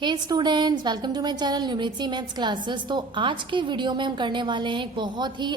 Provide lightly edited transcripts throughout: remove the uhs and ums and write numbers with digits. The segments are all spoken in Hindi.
Hey students, welcome to my channel numeracy maths classes. तो आज के वीडियो में हम करने वाले हैं एक बहुत ही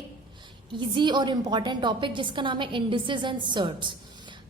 इजी और इम्पॉर्टेंट टॉपिक जिसका नाम है indices and surds.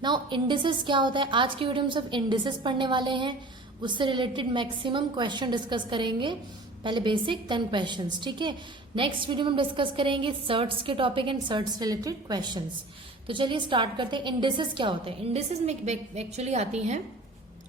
Now indices क्या होता है, आज की वीडियो में सब इंडिसेस पढ़ने वाले हैं, उससे रिलेटेड मैक्सिमम क्वेश्चन डिस्कस करेंगे। पहले बेसिक देन क्वेश्चंस, ठीक है। नेक्स्ट वीडियो में हम डिस्कस करेंगे सर्ट्स के topic and surds related questions. तो चलिए स्टार्ट करते हैं। इंडिसेस क्या होता है? इंडिसेस में एक्चुअली आती हैं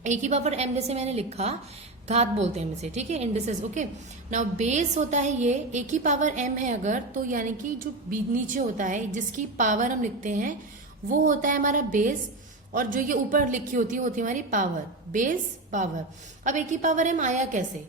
ए की पावर एम, जैसे मैंने लिखा घात बोलते हैं इसे, ठीक है, इंडिसेस। ओके, नाउ बेस होता है ये ए की पावर एम है अगर, तो यानी कि जो नीचे होता है जिसकी पावर हम लिखते हैं वो होता है हमारा बेस, और जो ये ऊपर लिखी होती है हमारी पावर, बेस पावर। अब ए की पावर एम आया कैसे?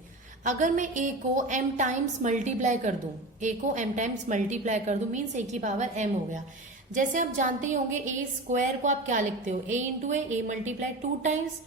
अगर मैं ए को एम टाइम्स मल्टीप्लाई कर दूं, ए को एम टाइम्स मल्टीप्लाई कर दूं मीन्स ए की पावर एम हो गया। जैसे आप जानते ही होंगे ए स्क्वायर को आप क्या लिखते हो, ए इंटू ए मल्टीप्लाई 2 टाइम्स,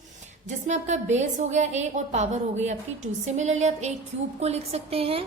जिसमें आपका बेस हो गया ए और पावर हो गई आपकी 2। सिमिलरली आप ए क्यूब को लिख सकते हैं।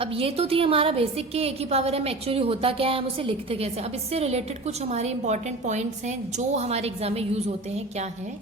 अब ये तो थी हमारा बेसिक के ए की पावर एम एक्चुअली होता क्या है, हम उसे लिखते कैसे। अब इससे रिलेटेड कुछ हमारे इंपॉर्टेंट पॉइंट्स हैं जो हमारे एग्जाम में यूज होते हैं। क्या है?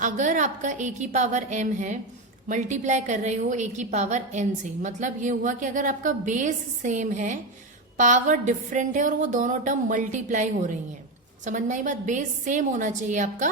अगर आपका ए की पावर एम है, मल्टीप्लाई कर रहे हो ए की पावर एन से, मतलब ये हुआ कि अगर आपका बेस सेम है, पावर डिफरेंट है और वो दोनों टर्म मल्टीप्लाई हो रही हैं। समझ में आई बात? बेस सेम होना चाहिए आपका,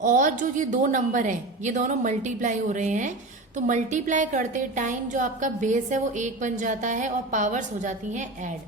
और जो ये दो नंबर हैं ये दोनों मल्टीप्लाई हो रहे हैं, तो मल्टीप्लाई करते टाइम जो आपका बेस है वो 1 बन जाता है और पावर्स हो जाती हैं ऐड।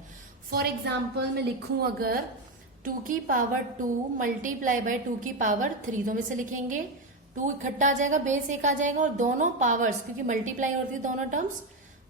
फॉर एग्जाम्पल मैं लिखूं अगर 2 की पावर 2 मल्टीप्लाई बाय 2 की पावर 3, तो हम इसे लिखेंगे 2 इकट्ठा आ जाएगा, बेस 1 आ जाएगा, और दोनों पावर्स क्योंकि मल्टीप्लाई होती है दोनों टर्म्स,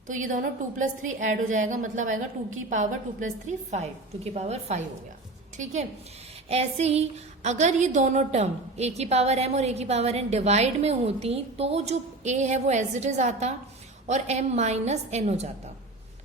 तो ये दोनों 2 + 3 ऐड हो जाएगा, मतलब आएगा 2 की पावर 2 + 3 5, 2 की पावर 5 हो गया, ठीक है। ऐसे ही अगर ये दोनों टर्म ए की पावर एम और ए की पावर एन डिवाइड में होती तो जो ए है वो एज इट इज आता और एम माइनस एन हो जाता,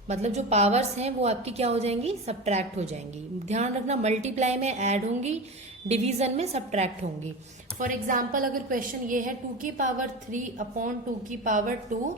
मतलब जो पावर्स हैं वो आपकी क्या हो जाएंगी, सब्ट्रैक्ट हो जाएंगी। ध्यान रखना, मल्टीप्लाई में ऐड होंगी, डिवीजन में सब्ट्रैक्ट होंगी। फॉर एग्जाम्पल अगर क्वेश्चन ये है 2 की पावर 3 अपॉन 2 की पावर 2,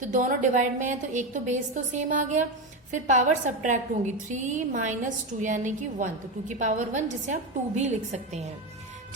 तो दोनों डिवाइड में है तो एक तो बेस तो सेम आ गया, फिर पावर सब्ट्रैक्ट होंगी 3 - 2 यानी कि 1, तो 2 की पावर 1 जिसे आप 2 भी लिख सकते हैं,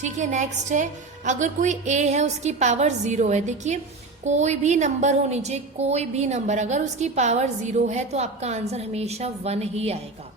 ठीक है। नेक्स्ट है अगर कोई ए है उसकी पावर 0 है, देखिए कोई भी नंबर हो नीचे, कोई भी नंबर अगर उसकी पावर 0 है तो आपका आंसर हमेशा 1 ही आएगा।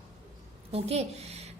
ओके,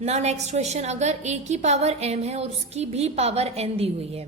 ना नेक्स्ट क्वेश्चन, अगर ए की पावर एम है और उसकी भी पावर एन दी हुई है,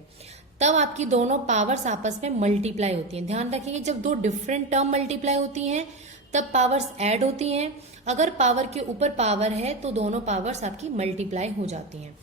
तब आपकी दोनों पावर्स आपस में मल्टीप्लाई होती हैं। ध्यान रखेंगे जब दो डिफरेंट टर्म मल्टीप्लाई होती हैं तब पावर्स ऐड होती हैं। अगर पावर के ऊपर पावर है तो दोनों पावर्स आपकी मल्टीप्लाई हो जाती हैं।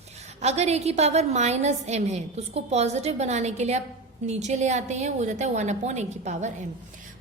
अगर ए की पावर माइनस एम है तो उसको पॉजिटिव बनाने के लिए आप नीचे ले आते हैं, हो जाता है 1/a की पावर एम।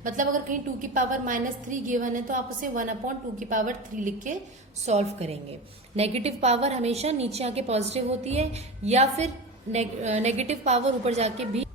मतलब अगर कहीं 2 की पावर -3 गिवन है तो आप उसे 1/2 की पावर 3 लिख के सॉल्व करेंगे। नेगेटिव पावर हमेशा नीचे आके पॉजिटिव होती है, या फिर नेगेटिव पावर ऊपर जाके भी,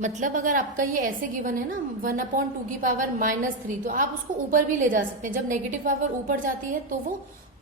मतलब अगर आपका ये ऐसे गिवन है ना 1/2 की पावर -3, तो आप उसको ऊपर भी ले जा सकते हैं। जब नेगेटिव पावर ऊपर जाती है तो वो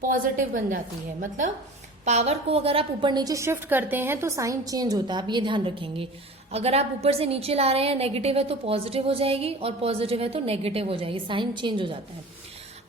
पॉजिटिव बन जाती है, मतलब पावर को अगर आप ऊपर नीचे शिफ्ट करते हैं तो साइन चेंज होता है, आप ये ध्यान रखेंगे। अगर आप ऊपर से नीचे ला रहे हैं, नेगेटिव है तो पॉजिटिव हो जाएगी और पॉजिटिव है तो नेगेटिव हो जाएगी, साइन चेंज हो जाता है।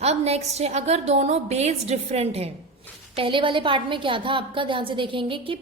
अब नेक्स्ट है अगर दोनों बेस डिफरेंट है, पहले वाले पार्ट में क्या था आपका, ध्यान से देखेंगे कि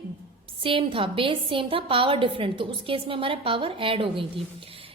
सेम था, बेस सेम था, पावर डिफरेंट, तो उस केस में हमारा पावर ऐड हो गई थी।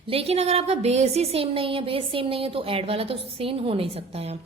लेकिन अगर आपका बेस ही सेम नहीं है, बेस सेम नहीं है तो ऐड वाला तो सीन हो नहीं सकता है।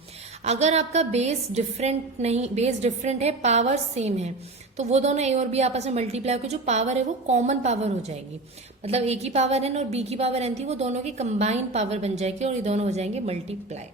अगर आपका बेस डिफरेंट नहीं, बेस डिफरेंट है, पावर सेम है, तो वो दोनों ए और बी आपस में मल्टीप्लाई होकर जो पावर है वो कॉमन पावर हो जाएगी। मतलब ए की पावर एन और बी की पावर एन थी, वो दोनों की कंबाइंड पावर बन जाएगी और ये दोनों हो जाएंगे मल्टीप्लाई।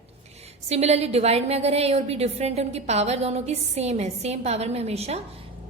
सिमिलरली डिवाइड में अगर है ए और बी डिफरेंट है, उनकी पावर दोनों की सेम है, सेम पावर में हमेशा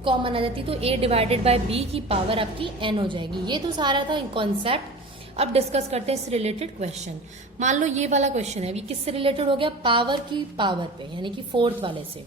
कॉमन आ जाती है, तो a डिवाइडेड बाय b की पावर आपकी n हो जाएगी। ये तो सारा था कॉन्सेप्ट। अब डिस्कस करते हैं इस रिलेटेड क्वेश्चन। मान लो ये वाला क्वेश्चन है, ये किससे रिलेटेड हो गया, पावर की पावर पे, यानी कि 4th वाले से।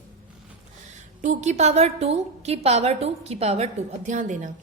2 की पावर 2 की पावर 2 की पावर 2। अब ध्यान देना,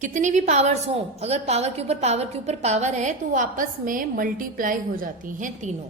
कितनी भी पावर्स हो, अगर पावर के ऊपर पावर है तो वो आपस में मल्टीप्लाई हो जाती हैं तीनों,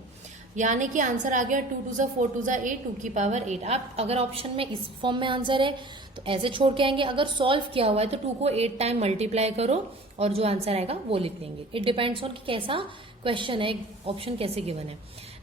यानी कि आंसर आ गया 2 2 4 2 8, 2 की पावर 8। आप अगर ऑप्शन में इस फॉर्म में आंसर है तो ऐसे छोड़ के आएंगे, अगर सॉल्व किया हुआ है तो 2 को 8 टाइम मल्टीप्लाई करो और जो आंसर आएगा वो लिख देंगे। इट डिपेंड्स ऑन कि कैसा क्वेश्चन है, ऑप्शन कैसे गिवन है।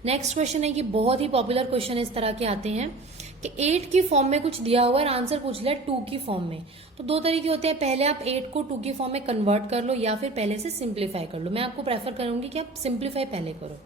नेक्स्ट क्वेश्चन है कि बहुत ही पॉपुलर क्वेश्चन इस तरह के आते हैं कि 8 की फॉर्म में कुछ दिया हुआ है, आंसर पूछ लिया 2 की फॉर्म में। तो दो तरीके होते हैं, पहले आप 8 को 2 की फॉर्म में कन्वर्ट कर लो या फिर पहले से सिंप्लीफाई कर लो। मैं आपको प्रेफर करूंगी कि आप सिंप्लीफाई पहले करो।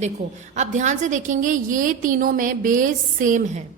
देखो आप ध्यान से देखेंगे, ये तीनों में बेस सेम है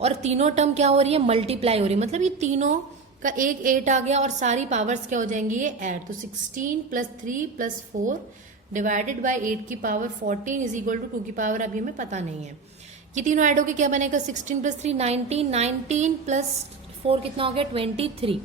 और तीनों टर्म क्या हो रही है, मल्टीप्लाई हो रही है। मतलब ये तीनों का एक 8 आ गया और सारी पावर्स क्या हो जाएंगी, ये ऐड। तो 16 + 3 + 4 डिवाइडेड बाय 8 की पावर 14 इज इक्वल टू 2 की पावर अभी हमें पता नहीं है। ये तीनों ऐड होके क्या बनेगा, 16 + 3 19, 19 + 4 कितना हो गया, 23।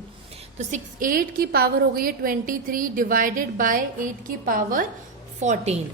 तो 8 की पावर हो गई है 23 डिवाइडेड बाय 8 की पावर 14।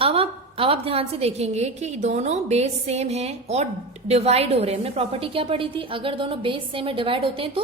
अब आप ध्यान से देखेंगे कि दोनों बेस सेम हैं और डिवाइड हो रहे हैं। हमने प्रॉपर्टी क्या पढ़ी थी, अगर दोनों बेस सेम है डिवाइड होते हैं तो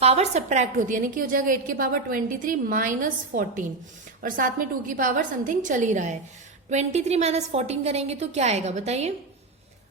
पावर सब्ट्रैक्ट होती है, यानी कि हो जाएगा 8 की पावर 23 - 14 और साथ में 2 की पावर समथिंग चल ही रहा है। 23 - 14 करेंगे तो क्या आएगा बताइए,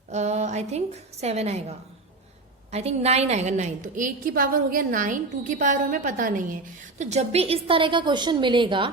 आई थिंक 7 आएगा, आई थिंक 9 आएगा, 9। तो 8 की पावर हो गया 9, 2 की पावर हमें पता नहीं है। तो जब भी इस तरह का क्वेश्चन मिलेगा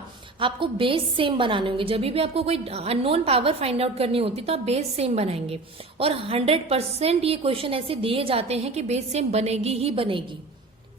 आपको बेस सेम बनाने होंगे। जब भी आपको कोई अननोन पावर फाइंड आउट करनी होती तो आप बेस सेम बनाएंगे और 100% ये क्वेश्चन ऐसे दिए जाते हैं कि बेस सेम बनेगी ही बनेगी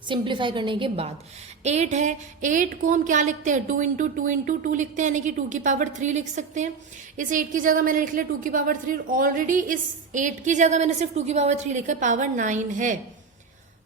सिंप्लीफाई करने के बाद। 8 है, 8 को हम क्या लिखते हैं, 2 × 2 × 2 लिखते हैं, यानी कि 2 की पावर 3 लिख सकते हैं। इस 8 की जगह मैंने लिख लिया 2 की पावर 3। ऑलरेडी इस 8 की जगह मैंने सिर्फ 2 की पावर 3 लिखा, पावर 9 है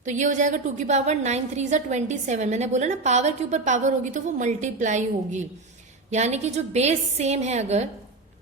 तो ये हो जाएगा 2 की पावर 9 3 = 27। मैंने बोला ना पावर के ऊपर पावर होगी तो वो मल्टीप्लाई होगी, यानी कि जो बेस सेम है, अगर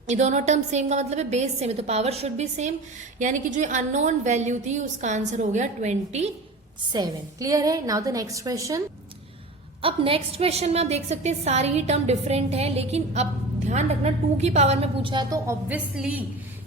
ये दोनों टर्म सेम का मतलब है बेस सेम है तो पावर शुड बी सेम, यानी कि जो अननोन वैल्यू थी उसका आंसर हो गया 27। क्लियर है। Now the next question. अब नेक्स्ट क्वेश्चन में आप देख सकते हैं सारी ही टर्म डिफरेंट है, लेकिन अब ध्यान रखना 2 की पावर में पूछा है तो ऑब्वियसली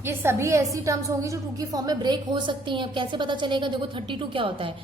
ये सभी ऐसी टर्म्स होंगी जो 2 की फॉर्म में ब्रेक हो सकती हैं। अब कैसे पता चलेगा, देखो 32 क्या होता है,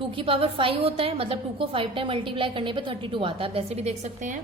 2 की पावर 5 होता है, मतलब 2 को 5 टाइम मल्टीप्लाई करने पे 32 आता है। आप वैसे भी देख सकते हैं,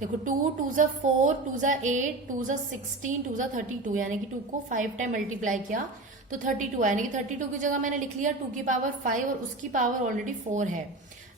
देखो 2 2 = 4 2 = 8 2 = 16 2 = 32, यानी कि 2 को 5 टाइम मल्टीप्लाई किया तो 32 यानी कि 32 की जगह मैंने लिख लिया 2 की पावर 5 और उसकी पावर ऑलरेडी 4 है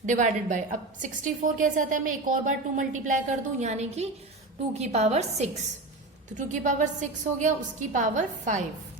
डिवाइडेड बाय। अब 64 कैसे आता है, मैं एक और बार 2 मल्टीप्लाई कर दूं, यानी कि 2 की पावर 6, तो 2 की पावर 6 हो गया, उसकी पावर 5।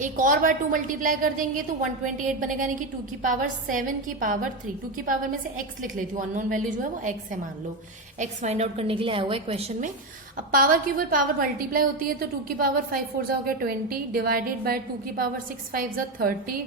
एक और बार 2 मल्टीप्लाई कर देंगे तो 128 बनेगा, यानी कि 2 की पावर 7 की पावर 3। 2 की पावर में से x लिख लेती हूँ, अननोन वैल्यू जो है वो x है, मान लो x फाइंड आउट करने के लिए आया हुआ है क्वेश्चन में। अब पावर के ऊपर पावर मल्टीप्लाई होती है तो 2 की पावर 5 4 हो गया 20 डिवाइडेड बाय 2 की पावर 6 5 30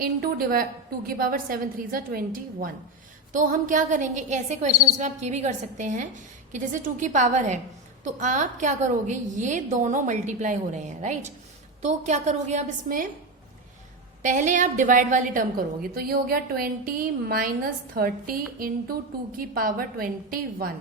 इंटू 2 की पावर 7 3 21। तो हम क्या करेंगे, ऐसे क्वेश्चंस में आप ये भी कर सकते हैं कि जैसे 2 की पावर है तो आप क्या करोगे, ये दोनों मल्टीप्लाई हो रहे हैं, राइट। तो क्या करोगे आप इसमें, पहले आप डिवाइड वाली टर्म करोगे, तो ये हो गया 20 - 30 इंटू 2 की पावर 21,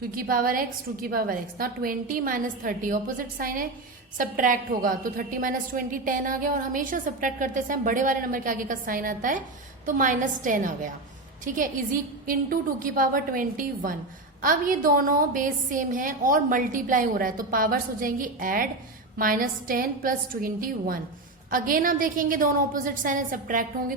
2 की पावर x 2 की पावर x। ना 20 - 30 ऑपोजिट साइन है, सब्ट्रैक्ट होगा तो 30 - 20 10 आ गया, और हमेशा सब्ट्रैक्ट करते समय बड़े वाले नंबर के आगे का साइन आता है तो -10 आ गया, ठीक है, इजी इंटू 2 की पावर 21। अब ये दोनों बेस सेम है और मल्टीप्लाई हो रहा है तो पावर्स हो जाएंगी ऐड, -10 + 21। अगेन आप देखेंगे दोनों ऑपोजिट साइन है, सब्ट्रैक्ट होंगे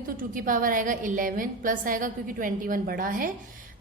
तो 2 की पावर आएगा 11 प्लस आएगा क्योंकि 21 बड़ा है,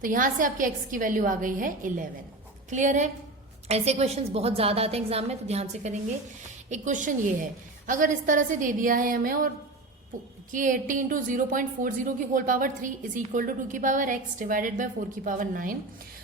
तो यहां से आपकी x की वैल्यू आ गई है 11। क्लियर है। ऐसे क्वेश्चंस बहुत ज्यादा आते हैं एग्जाम में तो ध्यान से करेंगे। एक क्वेश्चन ये है, अगर इस तरह से दे दिया है हमें और कि 80 × 0.40 की whole power 3 is equal to 2 की पावर x डिवाइडेड बाय 4 की पावर 9,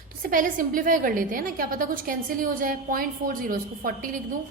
तो इससे पहले सिंप्लीफाई कर लेते हैं ना, क्या पता कुछ कैंसिल ही हो जाए। 0.40 इसको 40 लिख दूं,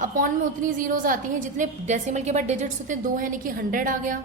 अपॉन में उतनी जीरोस आती हैं जितने डेसिमल के बाद डिजिट्स होते हैं, 2 है, यानी कि 100 आ गया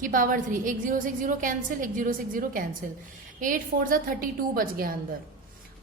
की पावर 3, 1 0 से 1 0 कैंसिल, 1 0 से 1 0 कैंसिल, 8 4 = 32 बच गया अंदर।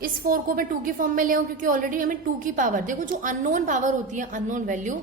इस 4 को मैं 2 की फॉर्म में ले आऊं क्योंकि ऑलरेडी हमें 2 की पावर, देखो जो अननोन पावर होती है, अननोन वैल्यू,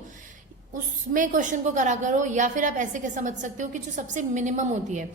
उसमें क्वेश्चन को करा करो, या फिर आप ऐसे क्या समझ सकते हो कि जो सबसे मिनिमम होती है,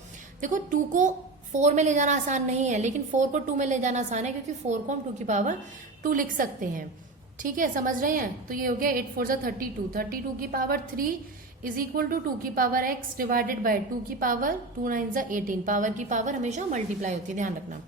देखो 2 को 4 में ले जाना आसान नहीं है, लेकिन 4 को 2 में ले जाना आसान है क्योंकि 4 को हम 2 की पावर 2 लिख सकते हैं, ठीक है, समझ रहे हैं। तो ये हो गया 8 4 = 32, 32 की पावर 3 इज इक्वल टू 2 की पावर x डिवाइडेड बाय 2 की पावर 2 9 = 18। पावर की पावर हमेशा मल्टीप्लाई होती है, ध्यान रखना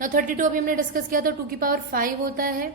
ना। 32 अभी हमने डिस्कस किया था, 2 की पावर 5 होता है,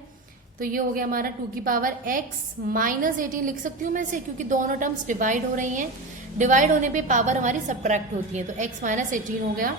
तो ये हो गया हमारा 2 की पावर x -18 लिख सकती हूँ मैं इसे, क्योंकि दोनों टर्म्स डिवाइड हो रही हैं, डिवाइड होने पे पावर हमारी सब्ट्रैक्ट होती है, तो x -18 हो गया।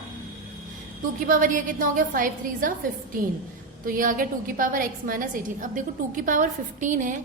2 की पावर ये कितना हो गया, 5 3 = 15, तो ये आ गया 2 की पावर x -18। अब देखो 2 की पावर 15 है,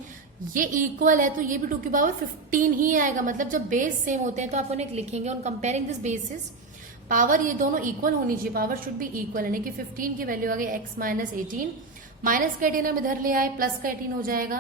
ये इक्वल है तो ये भी 2 की पावर 15 ही आएगा। मतलब जब बेस सेम होते हैं तो आप उन्हें लिखेंगे on comparing this basis power ये दोनों इक्वल होनी चाहिए, पावर शुड बी इक्वल, यानी कि 15 की वैल्यू आ गई x माइनस 18, माइनस का 18 हम इधर ले आए, प्लस का 18 हो जाएगा,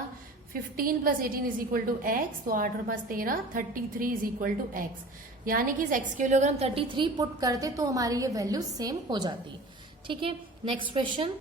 15 plus 18 is equal to x, तो 8 और 5 13, 33 इज इक्वल टू एक्स, यानी कि इस x के वैल्यू अगर हम 33 पुट करते तो हमारी ये वैल्यू सेम हो जाती। ठीक है, नेक्स्ट क्वेश्चन।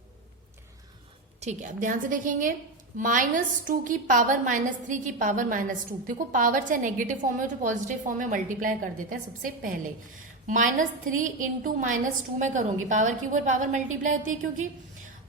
ठीक है, अब ध्यान से देखेंगे, -2 की पावर -3 की पावर -2, देखो पावर चाहे नेगेटिव फॉर्म में हो तो पॉजिटिव फॉर्म में मल्टीप्लाई कर देते हैं। सबसे पहले -3 इंटू -2 में करूंगी, पावर के ऊपर पावर मल्टीप्लाई होती है, क्योंकि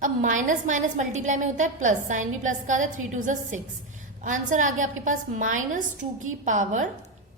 अब माइनस माइनस मल्टीप्लाई में होता है प्लस, साइन भी प्लस का आता है, 3 2 6, आंसर आ गया आपके पास -2 की पावर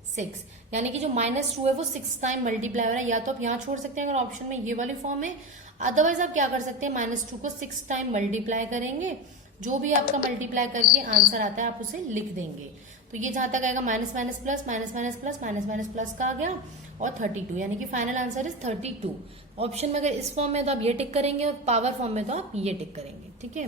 6, यानी कि जो -2 है वो 6 टाइम मल्टीप्लाई हो रहा है। या तो आप यहाँ छोड़ सकते हैं अगर ऑप्शन में ये वाली फॉर्म है, अदरवाइज आप क्या कर सकते हैं, -2 को 6 टाइम मल्टीप्लाई करेंगे, जो भी आपका मल्टीप्लाई करके आंसर आता है आप उसे लिख देंगे। तो ये जहां तक आएगा minus minus plus, minus minus plus, minus minus plus का आ गया, और 32, यानी कि फाइनल आंसर इज 32। ऑप्शन में अगर इस फॉर्म में तो आप ये टिक करेंगे, और पावर फॉर्म में तो आप ये टिक करेंगे। ठीक है,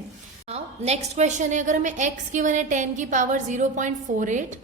नेक्स्ट क्वेश्चन है, अगर हमें x गिवन है 10 की power 0.48,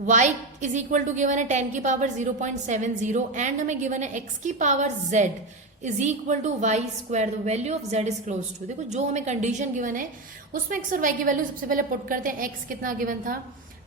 y is equal to given है 10 की पावर 0.70, एंड हमें गिवन है x की power z is equal to y square, the value of z is close to. देखो जो हमें कंडीशन गिवन है उसमें x और y की वैल्यू सबसे पहले पुट करते हैं। x कितना गिवन था,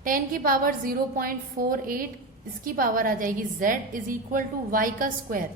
10 की पावर 0.48, इसकी पावर आ जाएगी z is equal to y का स्क्वायर,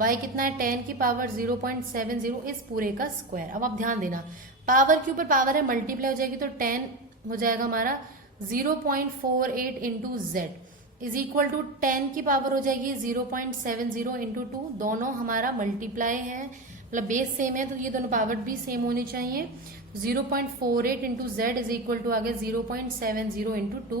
y कितना है 10 की पावर 0.70, इस पूरे का स्क्वायर। अब आप ध्यान देना, पावर के ऊपर पावर है मल्टीप्लाई हो जाएगी, तो 10 हो जाएगा हमारा 0.48 into Z is equal to 10 की पावर हो जाएगी 0.70 इंटू 2, दोनों हमारा मल्टीप्लाई है, मतलब बेस सेम है तो ये दोनों पावर भी सेम होनी चाहिए। 0.48 into Z is equal to आ गया 0.70 into 2,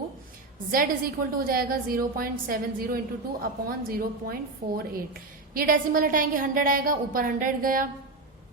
Z is equal to हो जाएगा 0.70 इंटू 2 अपॉन 0.48। ये डेसिमल हटाएंगे 100 आएगा, ऊपर 100 गया,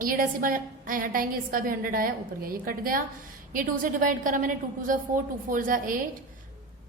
ये डेसिमल हटाएंगे इसका भी 100 आया, ऊपर गया, ये कट गया, ये 2 से डिवाइड करा मैंने, 2 2 4, 2 4 8,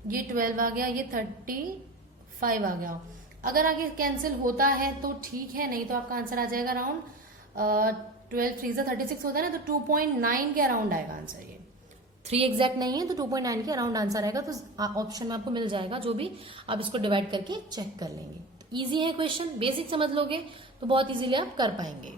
ये 12 आ गया, ये 35 आ गया। अगर आगे कैंसिल होता है तो ठीक है, नहीं तो आपका आंसर आ जाएगा अराउंड 12 3 36 होता है ना, तो 2.9 के अराउंड आएगा आंसर। ये 3 एग्जैक्ट नहीं है तो 2.9 के अराउंड आंसर आएगा, तो ऑप्शन में आपको मिल जाएगा, जो भी आप इसको डिवाइड करके चेक कर लेंगे। तो ईजी है क्वेश्चन, बेसिक समझ लोगे तो बहुत इजीली आप कर पाएंगे।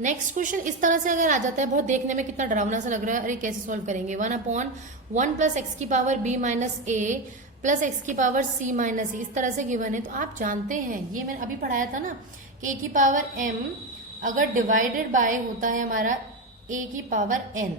नेक्स्ट क्वेश्चन इस तरह से अगर आ जाता है, बहुत देखने में कितना डरावना सा लग रहा है, अरे कैसे सॉल्व करेंगे, 1/1 प्लस एक्स की पावर b माइनस ए प्लस एक्स की पावर c माइनस ए, इस तरह से गिवन है। तो आप जानते हैं, ये मैंने अभी पढ़ाया था ना कि a की पावर m अगर डिवाइडेड बाय होता है हमारा a की पावर n,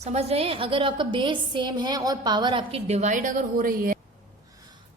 समझ रहे हैं। अगर आपका बेस सेम है और पावर आपकी डिवाइड अगर हो रही है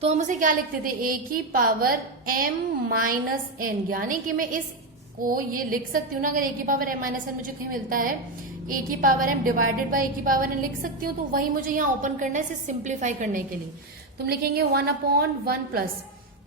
तो हम उसे क्या लिखते थे, a की पावर m माइनस n, यानी कि मैं इस को ये लिख सकती हूँ ना, अगर a की पावर m माइनस n मुझे कहीं मिलता है, a की power m divided by a की पावर n लिख सकती हूँ, तो वही मुझे यहाँ ओपन करना है इसे सिंप्लीफाई करने के लिए। तुम लिखेंगे 1/1 प्लस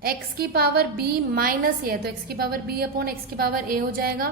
x की पावर b माइनस a है तो x की पावर b अपॉन x की पावर a हो जाएगा,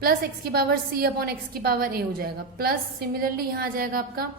प्लस x की पावर c अपॉन x की पावर a हो जाएगा, प्लस सिमिलरली यहाँ आ जाएगा आपका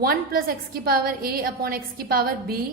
1 प्लस x की पावर a अपॉन x की पावर b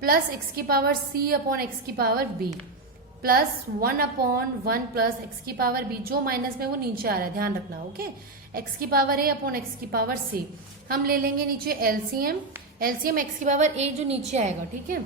प्लस x की पावर c अपॉन x की power b plus 1/1 plus x की पावर b, जो माइनस में वो नीचे आ रहा है, ध्यान रखना। ओके, एक्स की पावर a अपॉन एक्स की पावर c, हम ले लेंगे नीचे एलसीएम, एलसीएम एक्स की पावर a जो नीचे आएगा, ठीक है,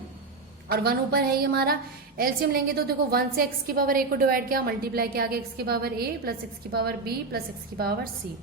और 1 ऊपर है ये हमारा, एलसीएम लेंगे तो देखो 1 से एक्स की पावर a को डिवाइड किया, मल्टीप्लाई किया, आगे एक्स की पावर a प्लस एक्स की पावर b प्लस एक्स की पावर c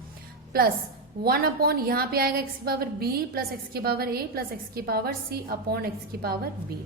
प्लस 1 अपॉन यहाँ पे आएगा एक्स की पावर b प्लस एक्स की पावर a प्लस एक्स की पावर c अपॉन एक्स की power b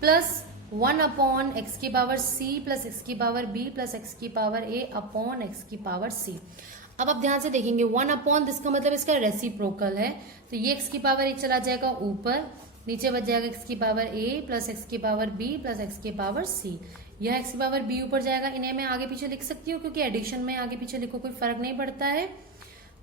plus 1 upon x की पावर c प्लस एक्स की पावर b प्लस एक्स की पावर a अपॉन एक्स की पावर c। अब आप ध्यान से देखेंगे 1 अपॉन, इसका मतलब इसका रेसिप्रोकल है, तो ये एक्स की पावर a चला जाएगा ऊपर, नीचे बच जाएगा एक्स की पावर a प्लस एक्स की पावर b प्लस एक्स की पावर c, यह एक्स की पावर b ऊपर जाएगा, इन्हें मैं आगे पीछे लिख सकती हूँ क्योंकि एडिशन में आगे पीछे लिखो कोई फर्क नहीं पड़ता है,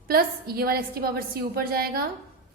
प्लस ये वाला एक्स की पावर c ऊपर जाएगा।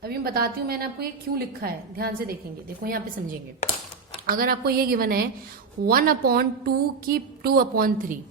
अभी मैं बताती हूँ मैंने आपको ये क्यों लिखा है, ध्यान से देखेंगे, देखो यहाँ पे समझेंगे। अगर आपको ये गिवन है 1/2 की 2/3,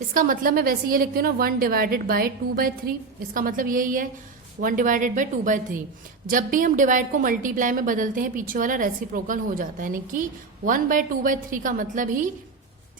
इसका मतलब मैं वैसे ये लिखती हूँ ना 1 डिवाइडेड बाय 2/3, इसका मतलब यही है 1 डिवाइडेड बाय 2/3। जब भी हम डिवाइड को मल्टीप्लाई में बदलते हैं पीछे वाला रेसिप्रोकल हो जाता है, यानी कि 1/2/3 का मतलब ही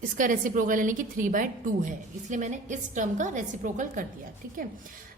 इसका रेसिप्रोकल यानी कि 3/2 है, इसलिए मैंने इस टर्म का रेसिप्रोकल कर दिया। ठीक है,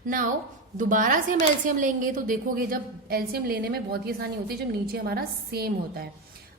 नाउ दोबारा से हम एलसीएम लेंगे तो देखोगे जब एलसीएम लेने में बहुत ही आसानी होती है जब नीचे हमारा सेम होता है।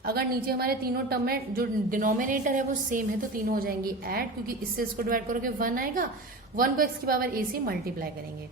अगर नीचे हमारे तीनों टर्म में जो डिनोमिनेटर है वो सेम है तो तीनों हो जाएंगे ऐड, क्योंकि इससे इसको डिवाइड करोगे 1 आएगा, 1 को x की पावर a से मल्टीप्लाई करेंगे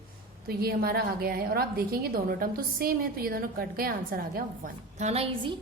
तो ये हमारा आ गया है। और आप देखेंगे दोनों टर्म तो सेम है तो ये दोनों कट गए, आंसर आ गया 1। था ना इजी?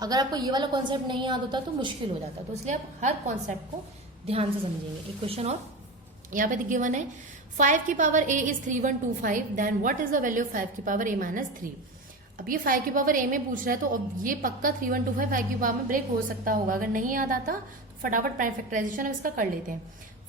अगर आपको ये वाला कॉन्सेप्ट नहीं याद होता तो मुश्किल हो जाता, तो इसलिए आप हर कॉन्सेप्ट को ध्यान से समझेंगे। एक क्वेश्चन और यहाँ पे गिवन है 5 की power a is 3125, then what is the value of 5 की पावर a माइनस 3। अब ये 5 की पावर a में पूछ रहा है तो अब ये पक्का 3125 5 की पावर में ब्रेक हो सकता होगा। अगर नहीं याद आता तो फटाफट प्राइम फैक्टराइजेशन इसका कर लेते हैं।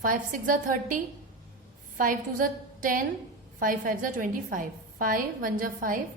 5 6 जा 30, 5 2 जा 10, 5 5 जा 25, 5 1 जा 5,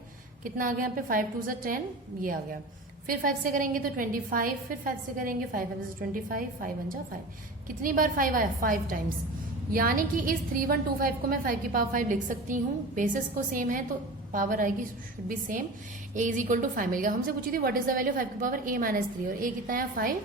कितना आ गया यहाँ पे 5 2 जा 10, ये आ गया। फिर 5 से करेंगे तो 25, फिर 5 से करेंगे 5 5 से 25, 5 1 जा 5, कितनी बार 5 आया 5 टाइम्स, यानी कि इस 3125 को मैं 5 की पावर 5 लिख सकती हूँ। बेसिस को सेम है तो पावर आएगी should be same. a is equal to 5 मिल गया। हमसे पूछी थी व्हाट इज द वैल्यू 5 की पावर a माइनस 3, और a कितना है 5,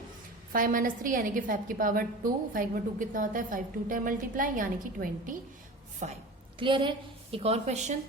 5 माइनस 3 यानी कि 5 की पावर 2, 5 की पावर 2 कितना होता है 5 2 टाइम मल्टीप्लाई यानी कि 25। क्लियर है? एक और क्वेश्चन,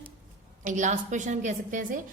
एक लास्ट क्वेश्चन हम कह सकते हैं ऐसे,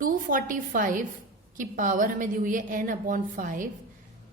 245 की पावर हमें दी हुई है n अपॉन 5,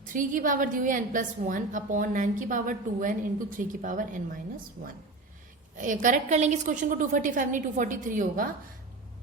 3 की पावर दी हुई है n प्लस 1 अपॉन 9 की पावर 2n इंटू 3 की पावर n माइनस 1। करेक्ट कर लेंगे इस क्वेश्चन को, 245 नहीं 243 होगा।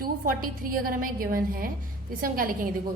243 अगर हमें गिवन है तो इसे हम क्या लिखेंगे, देखो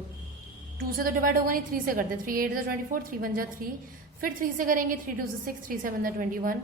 2 से तो डिवाइड होगा नहीं, 3 से करते, 3 8 जा 24, 3 1 जा 3, फिर 3 से करेंगे, 3 2 जा 6, 3 7 जा 21,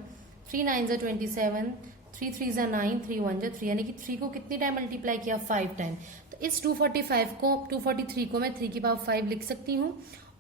3 9 जा 27, 3 3 जा 9, 3 1 जा 3, यानी कि 3 को कितनी टाइम मल्टीप्लाई किया 5 टाइम। तो इस 243 को मैं 3 की पावर 5 लिख सकती हूँ।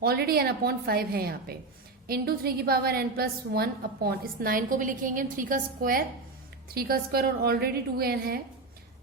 ऑलरेडी n अपॉन 5 है यहाँ पे, इंटू 3 की पावर n प्लस 1 अपॉन इस 9 को भी लिखेंगे 3 का स्क्वायर और ऑलरेडी 2n है,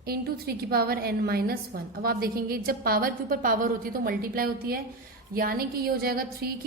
इंटू 3 की पावर n माइनस 1। अब आप देखेंगे जब पावर के ऊपर पावर होती है तो मल्टीप्लाई होती है, यानी कि ये हो जाएगा 3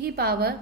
की पावर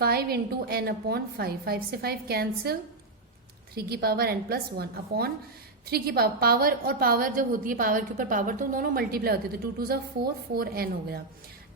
5 इंटू n अपॉन 5, 5 से 5 कैंसिल, 3 की पावर n प्लस 1 अपॉन 3 की पावर और पावर जब होती है पावर के ऊपर पावर तो दोनों मल्टीप्लाई होती है, तो 2 2 जा 4, 4n हो गया,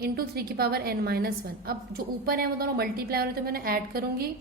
इंटू 3 की पावर n माइनस 1। अब जो ऊपर है वो दोनों मल्टीप्लाई हो रहे तो मैंने ऐड करूंगी,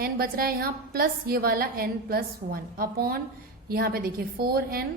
n बच रहा है यहाँ प्लस ये वाला n प्लस 1 अपॉन यहाँ पे देखिए 4n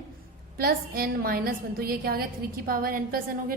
प्लस n माइनस 1, तो ये क्या आ गया 3 की पावर n प्लस n हो गया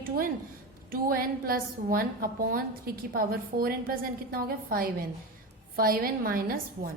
2n प्लस 1 अपॉन 3 की पावर 4n प्लस n कितना हो गया 5n माइनस 1।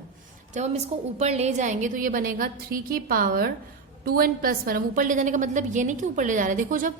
जब हम इसको ऊपर ले जाएंगे तो ये बनेगा 3 की पावर 2n प्लस 1। ऊपर ले जाने का मतलब ये नहीं कि ऊपर ले जा रहे हैं, देखो जब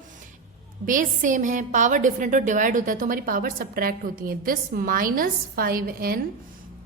बेस सेम है पावर डिफरेंट और डिवाइड होता है तो हमारी पावर सब्ट्रैक्ट होती है। दिस माइनस 5n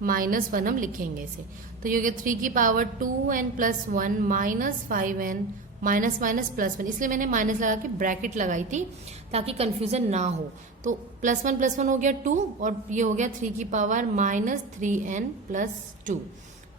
माइनस 1 हम लिखेंगे इसे, तो ये हो गया 3 की power 2n plus 1 minus 5n minus minus plus 1, इसलिए मैंने माइनस लगा के ब्रैकेट लगाई थी ताकि कंफ्यूजन ना हो। तो प्लस 1 हो गया 2 और ये हो गया 3 की पावर माइनस 3n प्लस 2,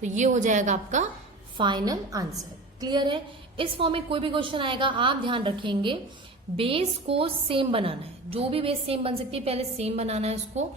तो ये हो जाएगा आपका फाइनल आंसर। क्लियर है? इस फॉर्म में कोई भी क्वेश्चन आएगा आप ध्यान रखेंगे बेस को सेम बनाना है, जो भी बेस सेम बन सकती है पहले सेम बनाना है उसको,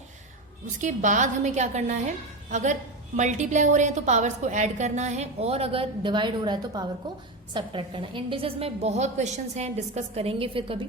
उसके बाद हमें क्या करना है, अगर मल्टीप्लाई हो रहे हैं तो पावर्स को ऐड करना है और अगर डिवाइड हो रहा है तो पावर को सब्ट्रैक्ट करना है। इंडिसेस में बहुत क्वेश्चंस हैं, डिस्कस करेंगे फिर कभी।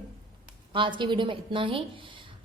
आज की वीडियो में इतना ही,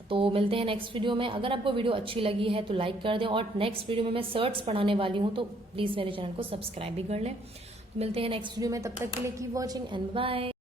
तो मिलते हैं नेक्स्ट वीडियो में। अगर आपको वीडियो अच्छी लगी है तो लाइक कर दें, और नेक्स्ट वीडियो में मैं सर्ट्स पढ़ाने वाली हूँ तो प्लीज मेरे चैनल को सब्सक्राइब भी कर लें। तो मिलते हैं नेक्स्ट वीडियो में, तब तक के लिए कीप वॉचिंग एंड बाय।